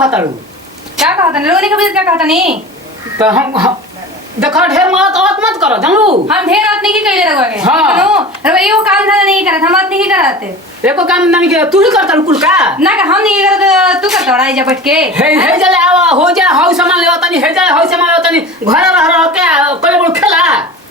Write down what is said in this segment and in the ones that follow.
कहताड़ू क्या कहता नहीं रोने के बीच क्या कहता नहीं तो हम देखो ढेर मत करो जानू हम ढेर रात नहीं की कहले रहोगे हाँ। नो रे यो काम धंधा नहीं करत हम रात नहीं कराते एको काम नहीं के तू ही करताड़ू कुल का ना का हम नहीं करत तू करत ओड़ा जा बैठ के हे जले आवा हो जा हाउ सामान लेवा तनी हे जा हाउ सामान लेवा तनी घर रह के कोले बोल खेला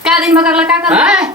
का दिन भर करला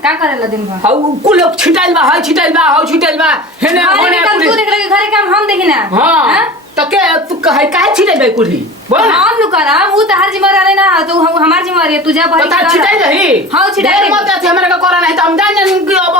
का करेला दिन भर हाउ कुल छिटाइल बा हाउ छिटाइल बा हाउ छिटाइल बा हेने होने तू देख ले घरे काम हम देखी ना हां तो के तू काहे छिटाइल बा कुली बोल हम नु करा उ त हर जिम्मेदार है ना तू हमार जिम्मेदारी है तू जा तो ता छिटाइल रही हां छिटाइल मत थे हमरा का करा नहीं तो हम जान कि अब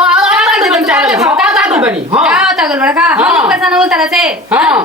का बनी हां का तागल बड़ा का हम परेशान हो तरह से हां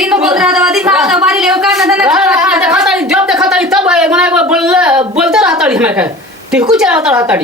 दिन में बोल रहा था दिन में आता बारी ले का ना देखता जब देखता तब एगोना बोलते रहता हमरा के टिकू चलावता रहता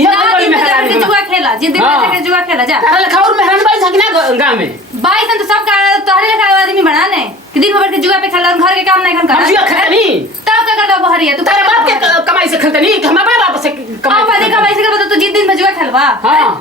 इहा बड़ी मेहरानी जुआ खेला जिस दिन में जुआ खेला जा तारे लखाउर मेहरान बाई सकिना गांव में बाई सन तो सब का तोहरे लखा आदमी बनाने कि दिन भर के जुआ पे खेला घर के काम नहीं कर हम जुआ खेलनी तब का करता बहरिया तू तारे बाप के कमाई से खेलते नहीं कि हम अपने बाप से कमाई से कर तू जिस दिन में जुआ खेलवा हां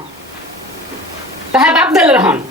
ताहे बाप देल रहन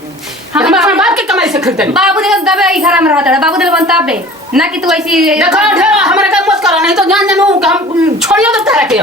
हम अपने बाप के कमाई से खेलते नहीं बाबू ने दबे ई घर में रहता है बाबू ने बनता बे ना कि तू ऐसी देखो ढेर हमरा का मत करो नहीं तो जान जानू हम छोड़ियो तो तारे के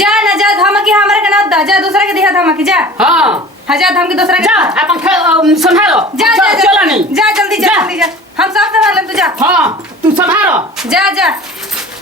जा ना जा धमकी हमरा के ना दा जा दूसरा के दिखा धमकी जा हां हजार धमकी दूसरा के जा अपन संभालो जा चलो नहीं जा जल्दी जा जल्दी जा हम सब संभाल लें तू जा हां तू संभालो जा जा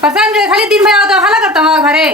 पसंद खाली दिन में आओ तो हला करता हो घरे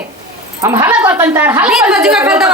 हम हाला करतन तार हाला दिन में जुआ खेलता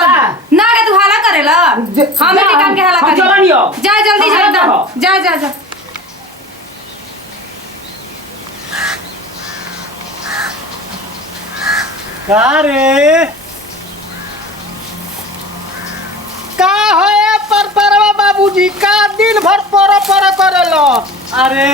ना के तू हला करेला हम के काम के हला कर चलो नहीं जा जल्दी जा एकदम जा जा जा का रे का है परवा बाबूजी का दिन भर पर करेलो अरे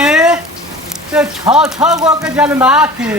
ते छ गो के जन्मा के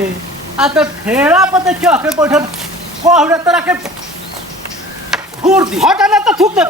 आ तो फेरा पर ते चौके बैठल कोहरे तरह के फूर दी हटा ना तो थूक दे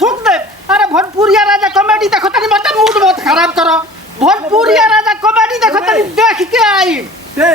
थूक दे अरे भोजपुरिया राजा कॉमेडी देखो तनी मत मूड मत खराब करो भोजपुरिया राजा कॉमेडी देखो तनी देख के आई ते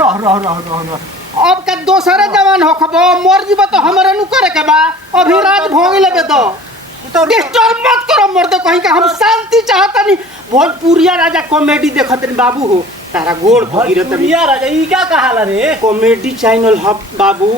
रह अब का दोसरे जवान हो खबो मर जीव तो हमरे नु करे के बा अभी रात भोग लेबे तो डिस्टर्ब मत करो मर्द कहीं का हम शांति चाहतनी भोजपुरिया राजा कॉमेडी देखतनी बाबू हो तारा गोड़ गिरत भोजपुरिया राजा ई क्या कहाला रे कॉमेडी चैनल ह बाबू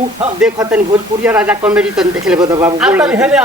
देखतनी भोजपुरिया राजा कॉमेडी तन देख लेबे तो बाबू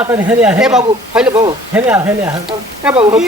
आतन हेले हे बाबू हेले बाबू हेले ए बाबू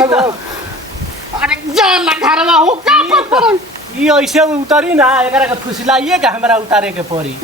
अरे जा ना घरवा हो का पर ई ऐसे उतरी ना एकरा के फुसलाइए के हमरा उतारे के पड़ी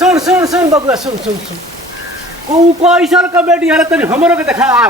सुन बबुआ सुन को कैसन कॉमेडी है तनी हमरो के देखा आ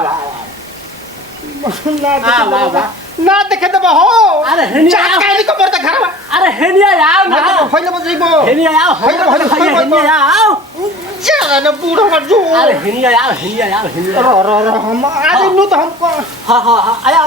ना देखे दबा हो अरे हेनिया काहे को मरता घरवा अरे हेनिया आओ ना होइले बजइबो हेनिया आओ हेनिया आओ जा ना बूढ़ो मत जो अरे हेनिया आओ रो हम आज नु तो हमको हां आया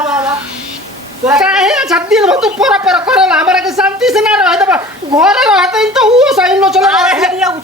काहे अच्छा दिन भर तू पर करेला हमरा के शांति से ना रह दबा घरे रहते तो वो सही न चला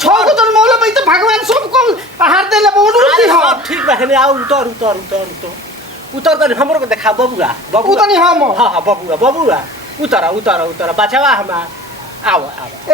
छो को जन्म होले भाई तो भगवान सब को आहार देले बोनुती हो ठीक बा हेने आओ उतर कर हमरो के देखा बबुआ उतनी हम हां बबुआ उतर बचावा हमार आओ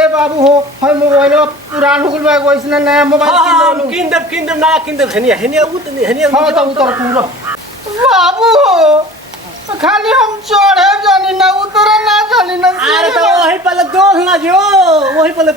ए बाबू हो हम मोबाइल पुरान हो गइल बा वैसने नया मोबाइल किन दे ना किन दे हेनिया हां तो उतर पूरा बाबू हो खाली हम चढ़े जानी ना उतरे ना जानी ना अरे तो वही पहले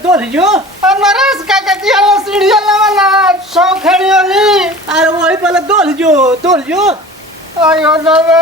दोल जो और नरेश काका जी वाला सीढ़िया वाला सौ खड़ी होली अरे वही पहले दोल जो आयो दादा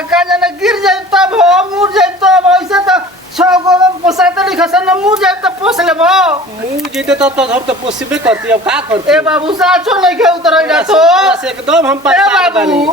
अका जना गिर जाए तब हो मुड़ जाए तब ऐसे तो छो गो पोसाते लिखा से ना मुड़ जाए तो पोस लेबो मुड़ जेते तो घर तो पोसबे करती अब का करती ए बाबू साचो नहीं के उतर जा तो एकदम हम पछता बानी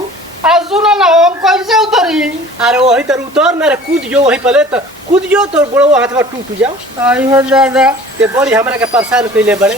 आ सुनो ना हम कैसे उतरी अरे वही तर उतर ना रे कूद जो वही पहले तो कूद जो तो गोड़वा हाथ में टूट जाओ आई हो दादा ते बड़ी हमरा के परेशान कइले बड़े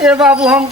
ए बाबू हम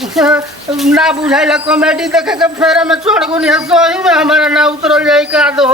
ना बुझाइला कॉमेडी देखे के फेरा में छोड़ गुनी है सही में हमरा ना उतरल जाई का दो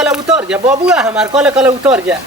कल उतर जा बबुआ हमार कल उतर जा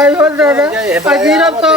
आई हो दादा अजीरब तो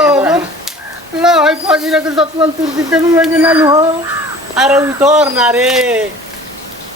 लो हाय फजीरा के दतवन तुर दी में ना हो अरे उतर ना रे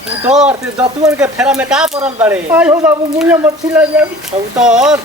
उतर ते दतवन के फेरा में का पड़ल बड़े आई हो बाबू मुझे मच्छी ला जा उतर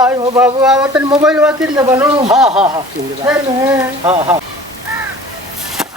आई हो बाबू आवतन मोबाइल वातिर ले बनो हां किन दे हां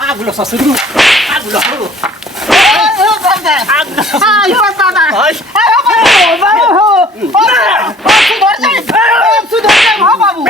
आगलो ससुरु आगलो दे आयो दादा अरे बाबू सुधर जाए हो बाबू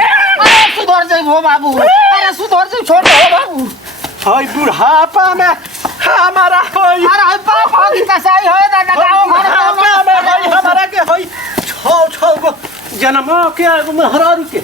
अरे सुधर जाए हो बाबू अरे सुधर जाए छोड़ हो बाबू हाय बुढ़ापा में हमारा होई अरे बाप हो कसाई हो दादा गांव बुढ़ापा में होई हमारा के होई छौ छौ गो जन्म के हरारू के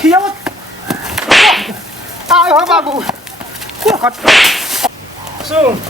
खियावत आयो हो बाबू सुन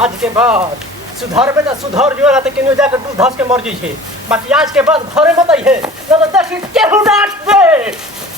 आज के बाद सुधर में तो सुधर जो रहते केनो जाकर दूध धस के मर जी छे बाकी आज के बाद घरे मत है ना तो देख के डांट दे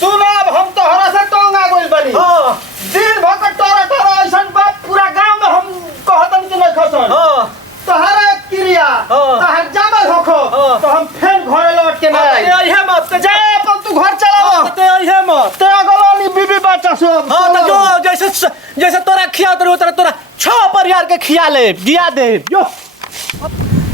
सुन अब हम तो हरा से टोंगा गोल बनी हां दिन भर के टोरा टोरा ऐसन बात पूरा गांव में हम कहतन कि नहीं खसन हां तोहरा क्रिया तोहर जामल होखो तो हम फिर घरे लौट के ना आई ये मत जा अपन तू घर चलाओ ते ये मत ते अगलानी बीबी बच्चा सब हां तो जो जैसे जैसे तोरा खिया तोरा छह परिवार के खिया ले दिया दे यो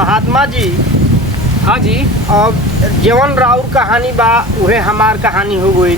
महात्मा जी हाँ जी अब जीवन राउर कहानी बा उहे हमार कहानी हो गई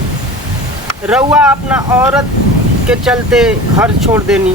रउआ अपना औरत के चलते घर छोड़ देनी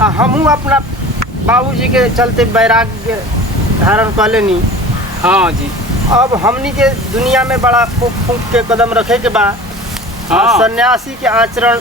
हमहू अपना बाबूजी के चलते वैराग्य धारण कर लेनी हाँ जी अब हमनी के दुनिया में बड़ा फूक फूक के कदम रखे के बाद हाँ। सन्यासी के आचरण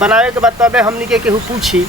बनावे के बाद तबे हमनी के केहू पूछी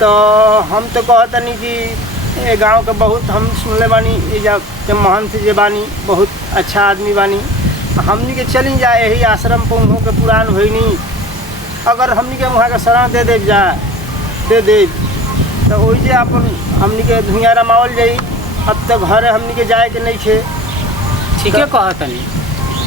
तो हम तो कहतनी कि ये गांव के बहुत हम सुनले बानी ये के महंत जे बानी बहुत अच्छा आदमी बानी हमनी के चली जाए यही आश्रम पर उन्हों के पुरान होइनी अगर हमनी के वहाँ के शरण दे जाए दे दे तो वही अपन हमनी के धुइया रमावल जाई अब तक घरे हमनी के जाए के नहीं छे ठीक है कहा तनी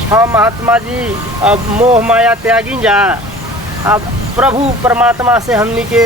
हाँ महात्मा जी अब मोह माया त्यागी जा अब प्रभु परमात्मा से हमनी के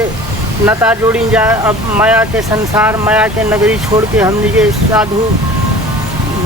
नाता जोड़ी जाए अब माया के संसार माया के नगरी छोड़ के हमनी के साधु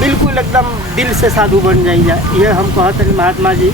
बिल्कुल एकदम दिल से साधु बन जाए ये हम कहते हैं महात्मा जी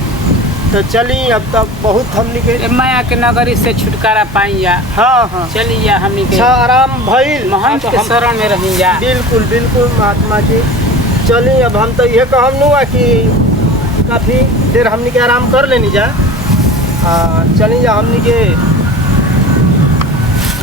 तो चली अब तक बहुत हमनी के माया के नगरी से छुटकारा पाई जा हाँ हाँ चली जा हमनी के अच्छा आराम भइल महंत के शरण में रही जा बिल्कुल बिल्कुल महात्मा जी चली अब हम तो ये कहम नु कि काफ़ी देर हमनी के आराम कर लेनी जा चली जा हमनी के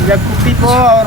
जब कुटी को और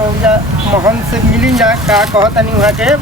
मोहन से मिली जा का कहतनी वहाँ के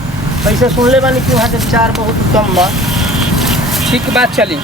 पैसे सुन ले बानी कि वहाँ के विचार बहुत उत्तम बा ठीक बात चली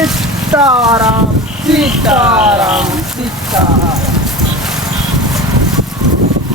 सीताराम सीताराम सीताराम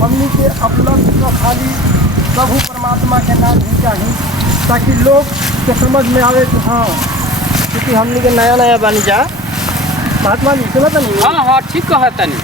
हमनी के अपलब्ध तो खाली प्रभु परमात्मा के नाम ही चाहिए ताकि लोग के समझ में आवे कि हाँ क्योंकि हमनी के नया नया बन जा महात्मा जी सुना तनी हाँ हाँ ठीक कहा तनी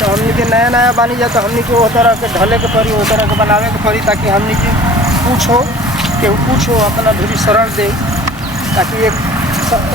तो हमनी के नया नया बनी जा तो हमनी के वो तरह के ढले के पड़ी वो तरह के बनावे के पड़ी ताकि हमनी के पूछो अपना धुरी शरण दे ताकि एक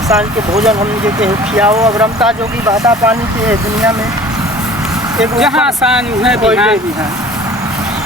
सांझ के भोजन हमनी के केहू खियाओ अब रमता जोगी बहता पानी के दुनिया में एक जहाँ सांझ है बिहान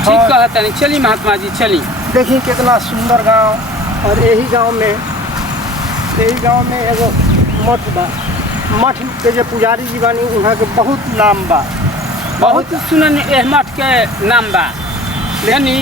ठीक कहा तनी चली महात्मा जी चली देखी कितना सुंदर गांव और यही गांव में एगो मठ बा मठ के जो पुजारी जी बानी वहाँ के बहुत नाम बा बहुत सुनन एह मठ के नाम बा लेनी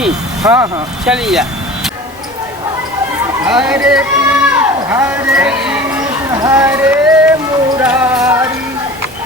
हाँ हाँ चलिए हरे हरे हरे मुरारी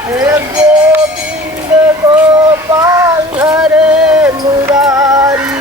हे गोविंद गोपाल हरे मुरारी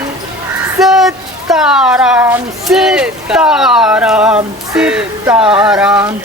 सीताराम सीताराम सीताराम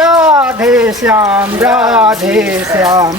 राधे श्याम राधे श्याम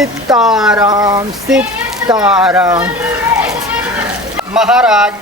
सीताराम सीताराम महाराज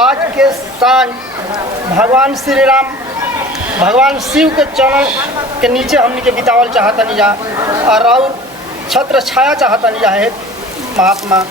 आज के सांझ भगवान श्री राम भगवान शिव के चरण के नीचे हमनी के बितावल चाहता नहीं जा और छत्र छाया चाहता नहीं जा है महात्मा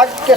आज के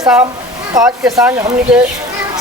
सांझ हमनी के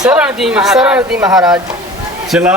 शरण दी महाराज चला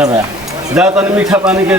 दादा जा तनी मीठा पानी के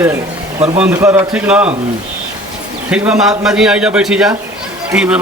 प्रबंध कर ठीक ना ठीक बा महात्मा जी आई जा बैठी जा ठीक है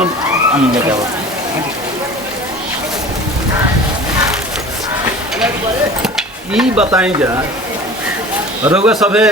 अंदर क्या ई बताई जा रउआ सभे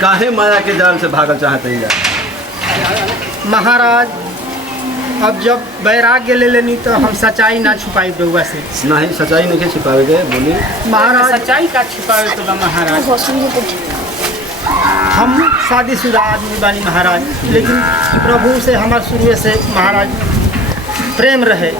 काहे माया के जाल से भागल चाहते जा महाराज अब जब वैराग्य ले लेनी तो हम सच्चाई ना छुपाई रउआ से। नहीं सच्चाई नहीं छिपावे के बोली। महाराज सच्चाई का छिपावे तो बा महाराज। हम शादीशुदा आदमी बानी महाराज, लेकिन प्रभु से हमार शुरू से महाराज प्रेम रहे।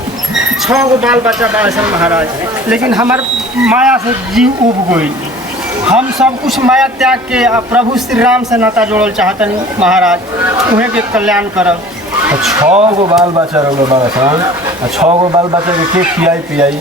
6 गो बाल बच्चा बड़ा सन महाराज, लेकिन हमार माया से जीव उब गई। हम सब कुछ माया त्याग के प्रभु श्री राम से नाता जोड़ल चाहतनी महाराज, उहे के कल्याण करब। 6 गो बाल बच्चा रहो बड़ा सन, 6 गो बाल बच्चा के खियाई पियाई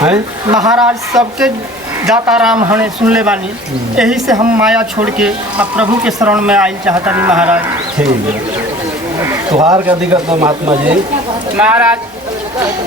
हैं महाराज? सबके दाता राम हने सुनले बानी, यही से हम माया छोड़ के अब प्रभु के शरण में आई चाहतनी महाराज। ठीक है। तुहार का दिक्कत बा महात्मा जी? महाराज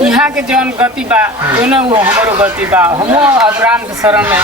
यहाँ के जौन गति बा उन्हें वो हमारो गति बा। हमो अब राम के शरण में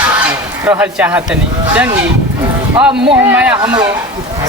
रहल चाहतनी जानी। अब मोह माया हमरो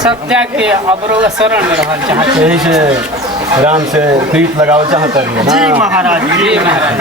सब त्याग के अब रोग शरण में रहल चाहतनी। यही से राम से प्रीत लगावल चाहता है ना? जी महाराज। जी महाराज।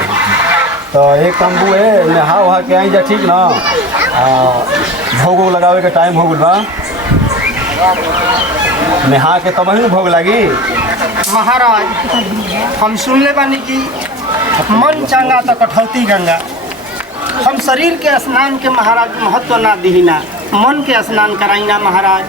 तो एक काम है, नहा वहा के आई जा, ठीक ना? भोग वोग लगावे के टाइम हो गल बा, नहा के तब ही भोग लगी। महाराज हम सुनले बानी कि मन चंगा तो कठौती गंगा। हम शरीर के स्नान के महाराज महत्व ना दीना, मन के स्नान कराई ना महाराज।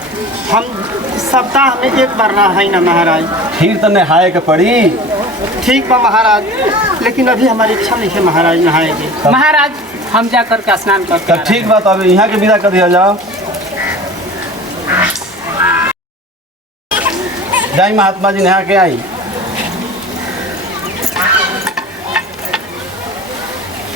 हम सप्ताह में एक बार नहाई ना महाराज। फिर तो नहाए के पड़ी। ठीक बा महाराज, लेकिन अभी हमारी इच्छा नहीं है महाराज नहाएंगे। महाराज हम जाकर के स्नान करते तब ठीक बात, अब यहाँ के विदा कर दिया जाओ। जाई महात्मा जी नहा के आई।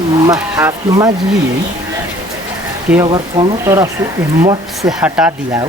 महात्मा जी के अगर कोनो तरह से मठ से हटा दिया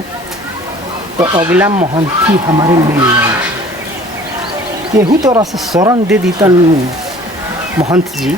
तो अगला महंती हमारे मिल जाए। केहू तरह से शरण दे दी तन महंत जी,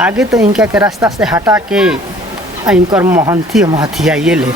आगे तो इनका के रास्ता से हटा के इनकर महंती महतियाइए ले।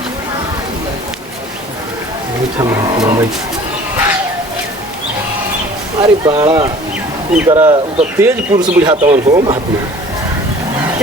अरे बाड़ा इनकरा तो तेज पुरुष बुझाता हो महात्मा।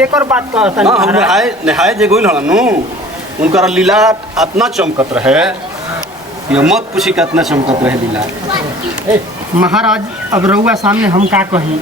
एक और बात कहता हाँ, हम नहाए जे गोइल हनु उनकर लीलाट इतना चमकत रहे, ये मत पूछी कितना चमकत रहे लीलाट। महाराज अब रउआ सामने हम का कहीं,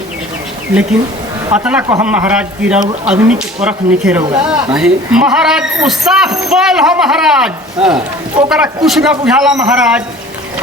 लेकिन अतना कहम महाराज की रउ आदमी के परख निखे रउआ। नहीं महाराज उस साफ बैल हो महाराज, हाँ। ओकरा कुछ न बुझाला महाराज।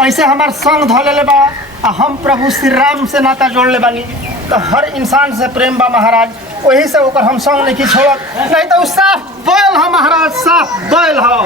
ऐसे हमार संग धो ले बा, आ हम प्रभु श्री राम से नाता जोड़ ले बानी, तो हर इंसान से प्रेम बा महाराज। वही से ओकर हम संग नहीं छोड़त, नहीं तो साफ बैल हो महाराज, साफ बैल हो।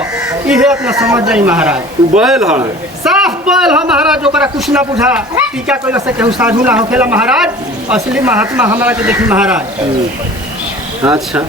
इहे अपना समझ जाई महाराज, तू बैल हन साफ बैल हो महाराज। ओकरा कुछ ना बुझा, टीका कइला से केहू साधु ना होखेला महाराज। असली महात्मा हमारा के देखी महाराज। अच्छा,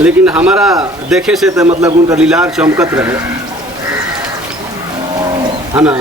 लेकिन हमारा देखे से तो मतलब उनका लीलार चमकत रहे है ना?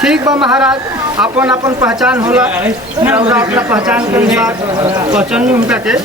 ठीक बा महाराज, अपन अपन पहचान होला, और अपना पहचान के अनुसार पहचानी उनका के।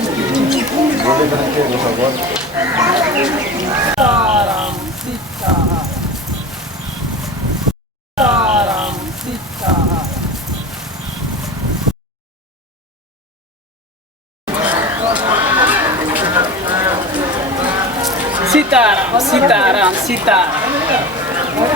सीताराम सीताराम सीताराम,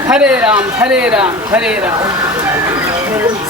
हरे राम हरे राम हरे राम,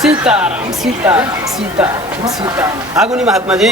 सीताराम सीताराम सीताराम सीताराम। आगुनी महात्मा जी।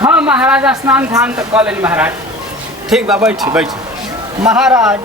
हाँ महाराज, स्नान ध्यान तो कल महाराज। ठीक बा, बैठ बैठ। महाराज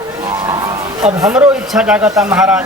अब हमरो इच्छा जागता महाराज।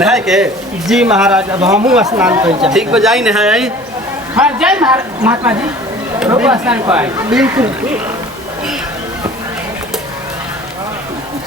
नहाए के? जी महाराज, अब हमहू स्नान कर। ठीक बा, जाई नहाए आई। हाँ जय महात्मा जी, रोको स्नान को आए। बिल्कुल।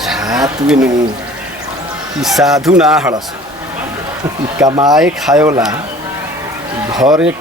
छात बिनु ई साधु ना हड़स, कमाए खायोला घरे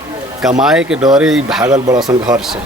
कमाए के डरे ही भागल बड़सन घर से।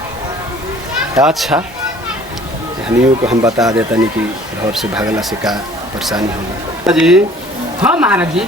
अच्छा, हनियों को हम बता देतनी कि घर से भागला से का परेशानी होला जी। हाँ महाराज जी।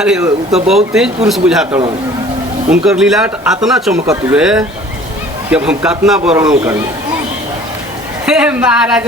अरे वो तो बहुत तेज पुरुष बुझाता, उनकर लीलाट इतना चमकत हुए कि अब हम कितना वर्णन करें। हे महाराज,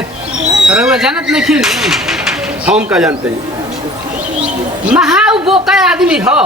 रउआ जानत नहीं, हम का जानते हैं? महाबोका आदमी हो,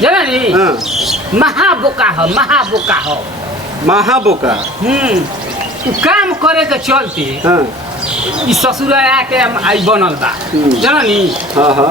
जाना नहीं? हाँ। महाबोका हो, महाबोका हो। महाबोका। काम करे के चलते हाँ। ई ससुर आके आई बनल बा जननी। हाँ हाँ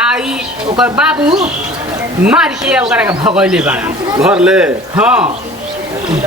आई ओकर बाबू मार के ओकरा के भगैले बाड़ा घर ले। हाँ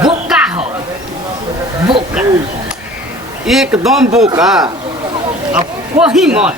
बोका हो बोका एकदम बोका। अब कोही मत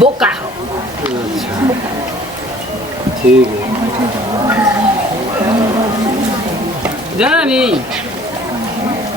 बोका हो। ठीक है जननी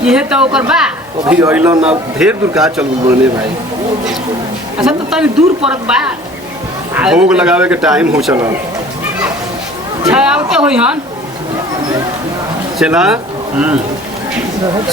ये तो ओकर बा। अभी अइलो ना ढेर दूर का चल बने भाई। अच्छा तो तनी दूर पड़त बा। भोग लगावे के टाइम हो चलल। छायावते होई हन। चला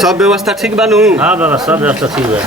सब व्यवस्था ठीक बानू। हाँ बाबा सब व्यवस्था ठीक है।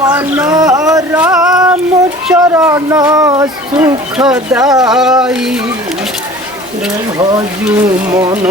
मन राम चरण सुखदाई भजु मन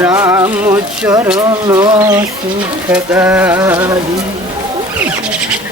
राम चरण सुखदाई।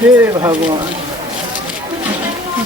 हे भगवान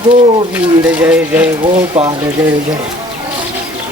गोविंद जय जय गोपाल जय जय।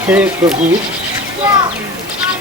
हे प्रभु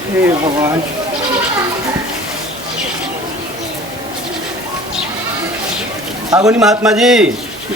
हे भगवान। आगोनी महात्मा जी।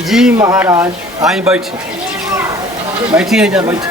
जी महाराज। आई बैठी बैठी है जा बैठी।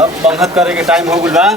अब बंगत करे के टाइम हो गइल बा।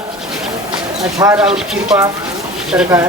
अच्छा राउत कृपा सरकार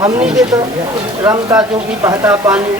हमनी के तो रमता जोगी बहता पानी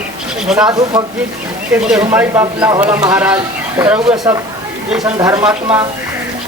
साधु फकीर के देहमाई बाप ना होला महाराज। रउआ सब जैसन धर्मात्मा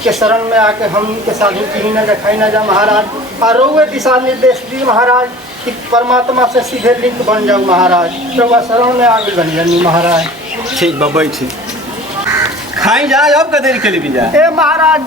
के शरण में आके हम के साधु की न दिखाई ना जा महाराज। और रउए दिशा निर्देश दी महाराज कि परमात्मा से सीधे लिंक बन जाऊ महाराज। रउआ शरण में आगे बन जानी महाराज। ठीक बा बैठी खाई जा। अब का देरी के लिए भी जा। ए महाराज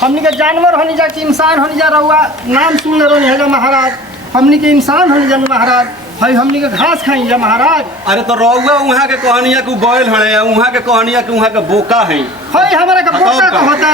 हमनी के जानवर होनी जा कि इंसान होनी जा। रउआ नाम सुन रही है महाराज। हमनी के इंसान होनी जा महाराज। भाई हमनी के घास खाई जा महाराज। अरे तो रउआ वहाँ के कहनिया कि बैल हड़े वहाँ के कहनिया कि वहाँ के बोका है। भाई हमारा का बोका का होता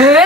ए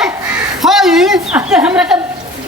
भाई हमरा के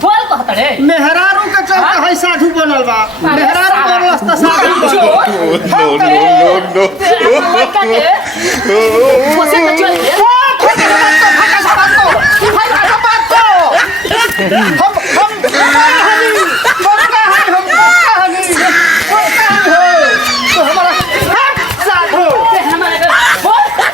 बोल कहत रे। मेहरारू के चलते है साधु बनल बा। मेहरारू बनल त साधु बनल।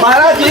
महाराज जी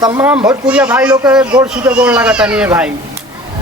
तमाम भोजपुरिया भाई लोग के गोड़ छूटे गोड़ लगाता नहीं है भाई।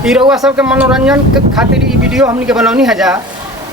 ई रउआ सबके मनोरंजन के खातिर ई वीडियो हमनी के बनौनी है जा।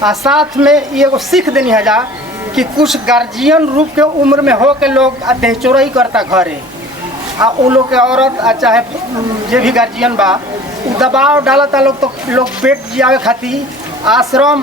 आ साथ में ये एगो सीख देनी है जा कि कुछ गार्जियन रूप के उम्र में हो के लोग देहचोरई करता घरे। आ उन लोग के औरत आ चाहे जे भी गार्जियन बा उ दबाव डालता लोग। तो लोग पेट जियावे खातिर आश्रम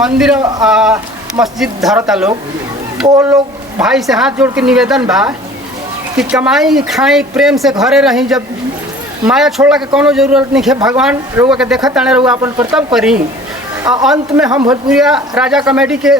मंदिर मस्जिद धरता लोग। वो लोग भाई से हाथ जोड़ के निवेदन बा कि कमाई खाई प्रेम से घरे रही। जब माया छोड़ला के कोनो जरूरत नहीं है। भगवान रउआ के देखत ताने रउआ अपन कर्तव्य करी। अंत में हम भोजपुरिया राजा कॉमेडी के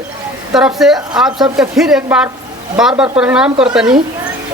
तरफ से आप सबके फिर एक बार बार प्रणाम करतनी।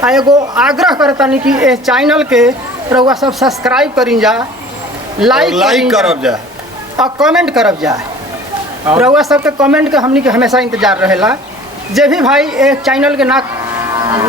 आ एगो आग्रह करतनी कि इस चैनल के रउआ सब सब्सक्राइब करी जा, लाइक करब जा और कमेंट करब जा। रउआ सबके कमेंट के हमनी के हमेशा इंतजार रहेला। जे भी भाई एक चैनल के ना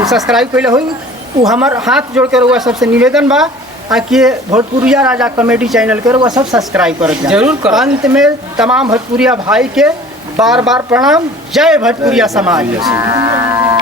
सब्सक्राइब कैले हुई वो हमार हाथ जोड़ के रउआ सबसे निवेदन बा कि भोजपुरिया राजा कॉमेडी चैनल के रउआ सब सब्सक्राइब कर जरूर करो। अंत में तमाम भोजपुरिया भाई के बार प्रणाम। जय भोजपुरिया समाज।